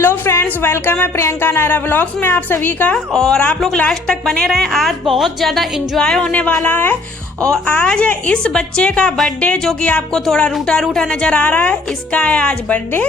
Hello friends, welcome है Priyanka Naira vlogs में आप सभी का। और आप लोग लास्ट तक बने रहें, आज बहुत ज़्यादा एंजॉय होने वाला है। और आज है इस बच्चे का बर्थडे, जो कि आपको थोड़ा रूठा रूठा नज़र आ रहा है। इसका है आज बर्थडे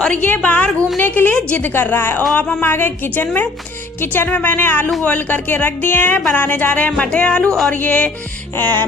और ये बाहर घूमने के लिए जिद कर रहा है। और अब हम आ गए किचन में। किचन में मैंने आलू बॉईल करके रख दिए हैं, बनाने जा रहे हैं मठे आलू। और ये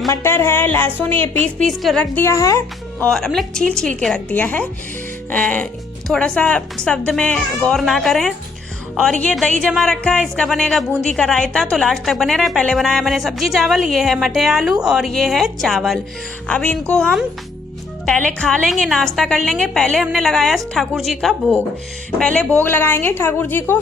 मटर है, लहसुन ये पीस पीस के रख दिया है और मतलब छील छील के रख दिया है। थोड़ा सा शब्द में गौर ना करें। और ये दही जमा रखा है, इसका बनेगा बूंदी का रायता, तो लास्ट तक बने रहे। पहले बनाया मैंने सब्जी चावल, ये है मठे आलू और ये है चावल। अब इनको हम पहले खा लेंगे, नाश्ता कर लेंगे। पहले हमने लगाया ठाकुर जी का भोग, पहले भोग लगाएंगे ठाकुर जी को,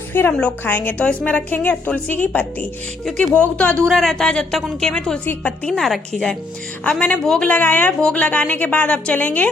फिर हम लोग खाएंगे। तो इसमें रखेंगे तुलसी की पत्ती, क्योंकि भोग तो अधूरा रहता है जब तक उनके में तुलसी की पत्ती ना रखी जाए। अब मैंने भोग लगाया। भोग लगाने के बाद अब चलेंगे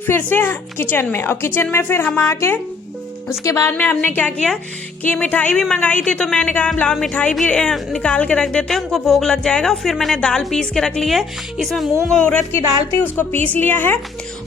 फिर से किचन में। और किचन में फिर हम आके उसके बाद में हमने क्या किया कि मिठाई भी मंगाई थी, तो मैंने कहा लाओ मिठाई भी निकाल के रख देते हैं, उनको भोग लग जाएगा। फिर मैंने दाल पीस के रख ली है, इसमें मूंग और उड़द की दाल थी, उसको पीस लिया है।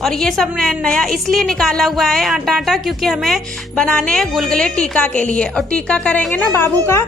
और ये सब नया इसलिए निकाला हुआ है आटा आटा, क्योंकि हमें बनाने हैं गुलगुले टीका के लिए। और टीका करेंगे ना बाबू का,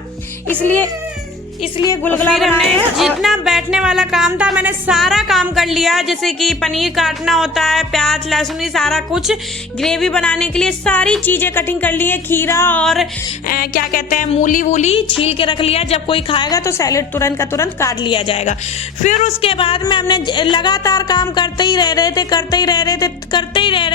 इसलिए गुलगुला बनाए। जितना बैठने वाला काम था मैंने सारा काम कर लिया, जैसे कि पनीर काटना होता है, प्याज लहसुन ये सारा कुछ, ग्रेवी बनाने के लिए सारी चीज़ें कटिंग कर ली है। खीरा और क्या कहते हैं मूली वूली छील के रख लिया, जब कोई खाएगा तो सैलेड तुरंत का तुरंत काट लिया जाएगा। फिर उसके बाद में हमने लगातार काम करते ही रह रहे थे,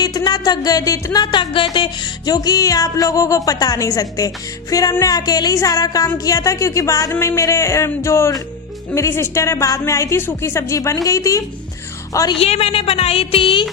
इतना थक गए थे जो कि आप लोगों को बता नहीं सकते। फिर हमने अकेले ही सारा काम किया था, क्योंकि बाद में मेरी सिस्टर है बाद में आई थी, सूखी सब्जी बन गई थी। और ये मैंने बनाई थी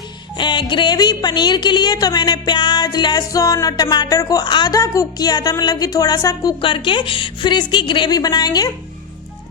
ग्रेवी पनीर के लिए। तो मैंने प्याज लहसुन और टमाटर को आधा कुक किया था, मतलब कि थोड़ा सा कुक करके फिर इसकी ग्रेवी बनाएंगे,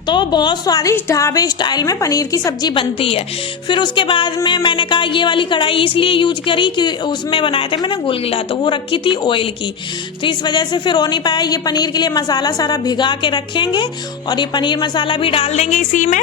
तो बहुत स्वादिष्ट ढाबे स्टाइल में पनीर की सब्जी बनती है। फिर उसके बाद में मैंने कहा ये वाली कढ़ाई इसलिए यूज करी कि उसमें बनाए थे मैंने गुलगुला, तो वो रखी थी ऑयल की, तो इस वजह से फिर हो नहीं पाया। ये पनीर के लिए मसाला सारा भिगा के रखेंगे और ये पनीर मसाला भी डाल देंगे इसी में।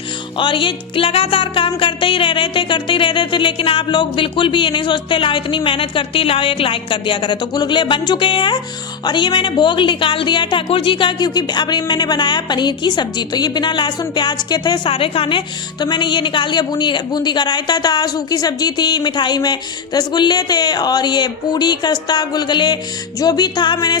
और ये लगातार काम करते ही रह रहे थे, लेकिन आप लोग बिल्कुल भी ये नहीं सोचते लाओ इतनी मेहनत करती, लाओ एक लाइक कर दिया करे। तो गुलगुले बन चुके हैं और ये मैंने भोग निकाल दिया ठाकुर जी का, क्योंकि अब मैंने बनाया पनीर की सब्जी। तो ये बिना लहसुन प्याज के थे सारे खाने, तो मैंने ये निकाल दिया। बूंदी का रायता था, सूखी सब्जी थी, मिठाई में रसगुल्ले थे और ये पूड़ी खस्ता गुलगुले जो भी था, मैंने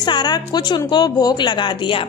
सारा कुछ उनको भोग लगा दिया।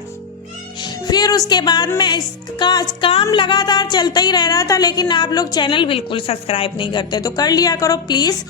फिर उसके बाद में इसका काम लगातार चलता ही रह रहा था, लेकिन आप लोग चैनल बिल्कुल सब्सक्राइब नहीं करते, तो कर लिया करो प्लीज़।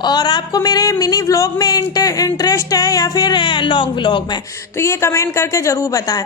और आपको मेरे मिनी व्लॉग में इंटरेस्ट है या फिर लॉन्ग व्लॉग में, तो ये कमेंट करके ज़रूर बताएं।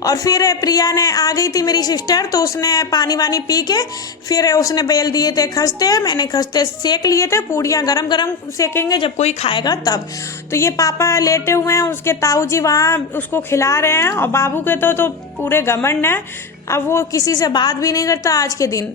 और फिर प्रिया ने आ गई थी मेरी सिस्टर, तो उसने पानी वानी पी के फिर उसने बेल दिए थे खस्ते, मैंने खस्ते सेक लिए थे। पूड़ियाँ गरम गरम सेकेंगे जब कोई खाएगा तब। तो ये पापा लेटे हुए हैं, उसके ताऊ जी वहाँ उसको खिला रहे हैं। और बाबू के तो पूरे घमंड है, अब वो किसी से बात भी नहीं करता आज के दिन,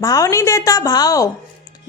भाव नहीं देता, भाव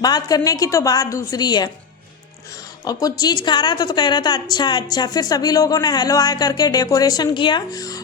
बात करने की तो बात दूसरी है। और कुछ चीज़ खा रहा था तो कह रहा था अच्छा। फिर सभी लोगों ने हेलो हाय करके डेकोरेशन किया।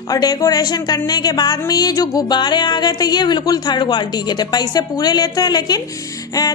और डेकोरेशन करने के बाद में ये जो गुब्बारे आ गए थे, ये बिल्कुल थर्ड क्वालिटी के थे। पैसे पूरे लेते हैं लेकिन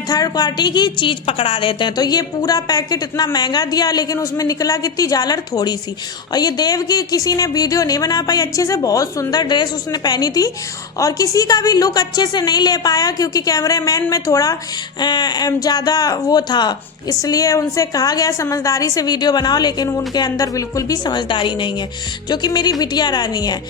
थर्ड क्वालिटी की चीज़ पकड़ा देते हैं। तो ये पूरा पैकेट इतना महंगा दिया, लेकिन उसमें निकला कितनी झालर थोड़ी सी। और ये देव की किसी ने वीडियो नहीं बना पाई अच्छे से, बहुत सुंदर ड्रेस उसने पहनी थी और किसी का भी लुक अच्छे से नहीं ले पाया, क्योंकि कैमरामैन में थोड़ा ज़्यादा वो था, इसलिए उनसे कहा गया समझदारी से वीडियो बनाओ, लेकिन उनके अंदर बिल्कुल भी समझदारी नहीं है, जो कि मेरी बिटिया रानी है।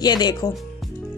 ये देखो।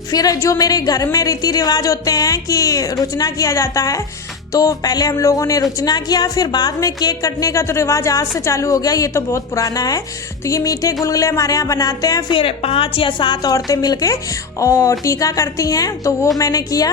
फिर जो मेरे घर में रीति रिवाज होते हैं कि रुचना किया जाता है, तो पहले हम लोगों ने रुचना किया, फिर बाद में केक कटने का तो रिवाज आज से चालू हो गया, ये तो बहुत पुराना है। तो ये मीठे गुलगुले हमारे यहाँ बनाते हैं, फिर 5 या 7 औरतें मिलके और टीका करती हैं, तो वो मैंने किया।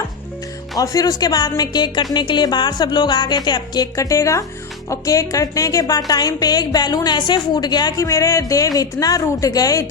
और फिर उसके बाद में केक कटने के लिए बाहर सब लोग आ गए थे, अब केक कटेगा। और केक कटने के बाद टाइम पे एक बैलून ऐसे फूट गया कि मेरे देव इतना रूठ गए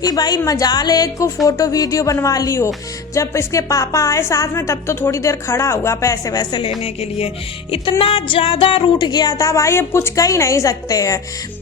कि भाई मजाल है को फोटो वीडियो बनवा ली हो। जब इसके पापा आए साथ में, तब तो थोड़ी देर खड़ा हुआ पैसे वैसे लेने के लिए, इतना ज़्यादा रूठ गया था भाई, अब कुछ कह ही नहीं सकते हैं।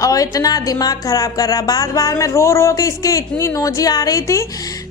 और इतना दिमाग खराब कर रहा, बार बार में रो के इसके इतनी नोजी आ रही थी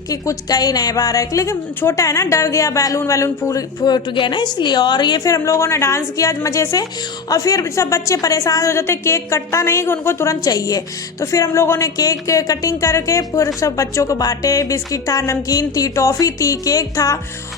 कि कुछ कह ही नहीं पा रहा है, लेकिन छोटा है ना, डर गया, बैलून फूट गया ना इसलिए। और ये फिर हम लोगों ने डांस किया मजे से, और फिर सब बच्चे परेशान हो जाते, केक कटता नहीं कि उनको तुरंत चाहिए। तो फिर हम लोगों ने केक कटिंग करके फिर सब बच्चों को बांटे। बिस्किट था, नमकीन थी, टॉफ़ी थी, केक था,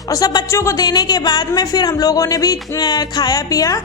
और सब बच्चों को देने के बाद में फिर हम लोगों ने भी खाया पिया।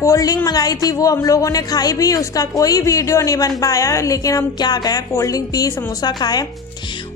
कोल्ड ड्रिंक मंगाई थी, वो हम लोगों ने खाई भी। उसका कोई वीडियो नहीं बन पाया, लेकिन हम क्या कहें, कोल्ड ड्रिंक पी, समोसा खाए,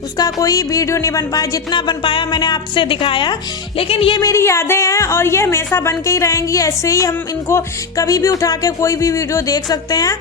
उसका कोई वीडियो नहीं बन पाया। जितना बन पाया मैंने आपसे दिखाया। लेकिन ये मेरी यादें हैं और ये हमेशा बन के ही रहेंगी। ऐसे ही हम इनको कभी भी उठा के कोई भी वीडियो देख सकते हैं,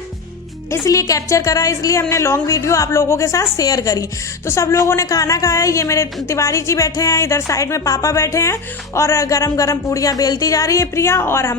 इसलिए कैप्चर करा, इसलिए हमने लॉन्ग वीडियो आप लोगों के साथ शेयर करी। तो सब लोगों ने खाना खाया। ये मेरे तिवारी जी बैठे हैं, इधर साइड में पापा बैठे हैं, और गरम गरम पूड़ियाँ बेलती जा रही है प्रिया, और हम